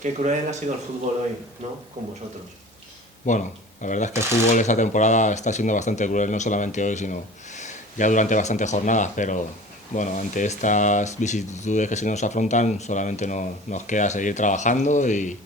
Qué cruel ha sido el fútbol hoy, ¿no? Con vosotros. Bueno, la verdad es que el fútbol esta temporada está siendo bastante cruel, no solamente hoy, sino ya durante bastantes jornadas, pero bueno, ante estas vicisitudes que se nos afrontan, solamente nos queda seguir trabajando y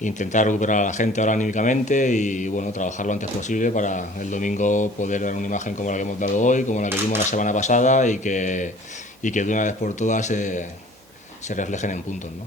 intentar recuperar a la gente ahora anímicamente y bueno, trabajar lo antes posible para el domingo poder dar una imagen como la que hemos dado hoy, como la que dimos la semana pasada y que de una vez por todas se reflejen en puntos, ¿no?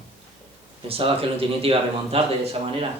¿Pensabas que el Ontinyent iba a remontar de esa manera?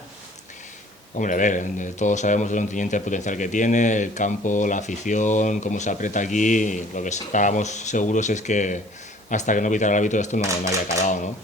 Hombre, a ver, todos sabemos el Ontinyent, el potencial que tiene, el campo, la afición, cómo se aprieta aquí. Lo que estábamos seguros es que hasta que no pitara el árbitro esto no había acabado, ¿no?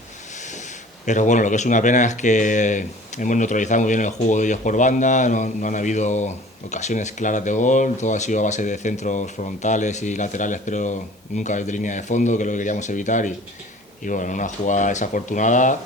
Pero bueno, lo que es una pena es que hemos neutralizado muy bien el juego de ellos por banda, no han habido ocasiones claras de gol, todo ha sido a base de centros frontales y laterales, pero nunca desde línea de fondo, que es lo que queríamos evitar. Y bueno, una jugada desafortunada,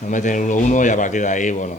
nos meten el 1-1 y a partir de ahí, bueno,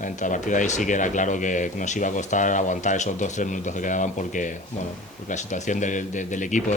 a partir de ahí sí que era claro que nos iba a costar aguantar esos 2-3 minutos que quedaban porque, bueno, porque la situación del equipo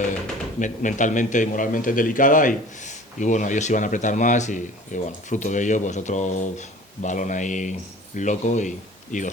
mentalmente y moralmente es delicada y bueno, ellos iban a apretar más y bueno, fruto de ello, pues otro balón ahí loco y 2-1.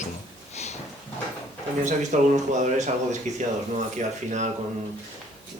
También se ha visto algunos jugadores algo desquiciados, ¿no? Aquí al final con,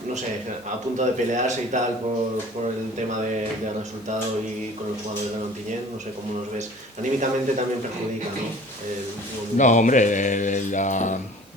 no sé, a punto de pelearse y tal por el tema del resultado y con los jugadores de Ontinyent, no sé cómo los ves. Anímicamente también perjudica, ¿no? No, hombre,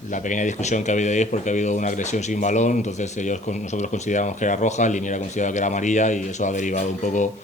la pequeña discusión que ha habido ahí es porque ha habido una agresión sin balón, entonces nosotros consideramos que era roja, Liniera consideraba que era amarilla y eso ha derivado un poco,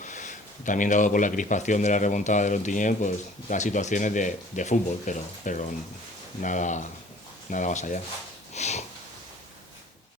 también dado por la crispación de la remontada del Ontinyent, pues las situaciones de fútbol, pero nada más allá.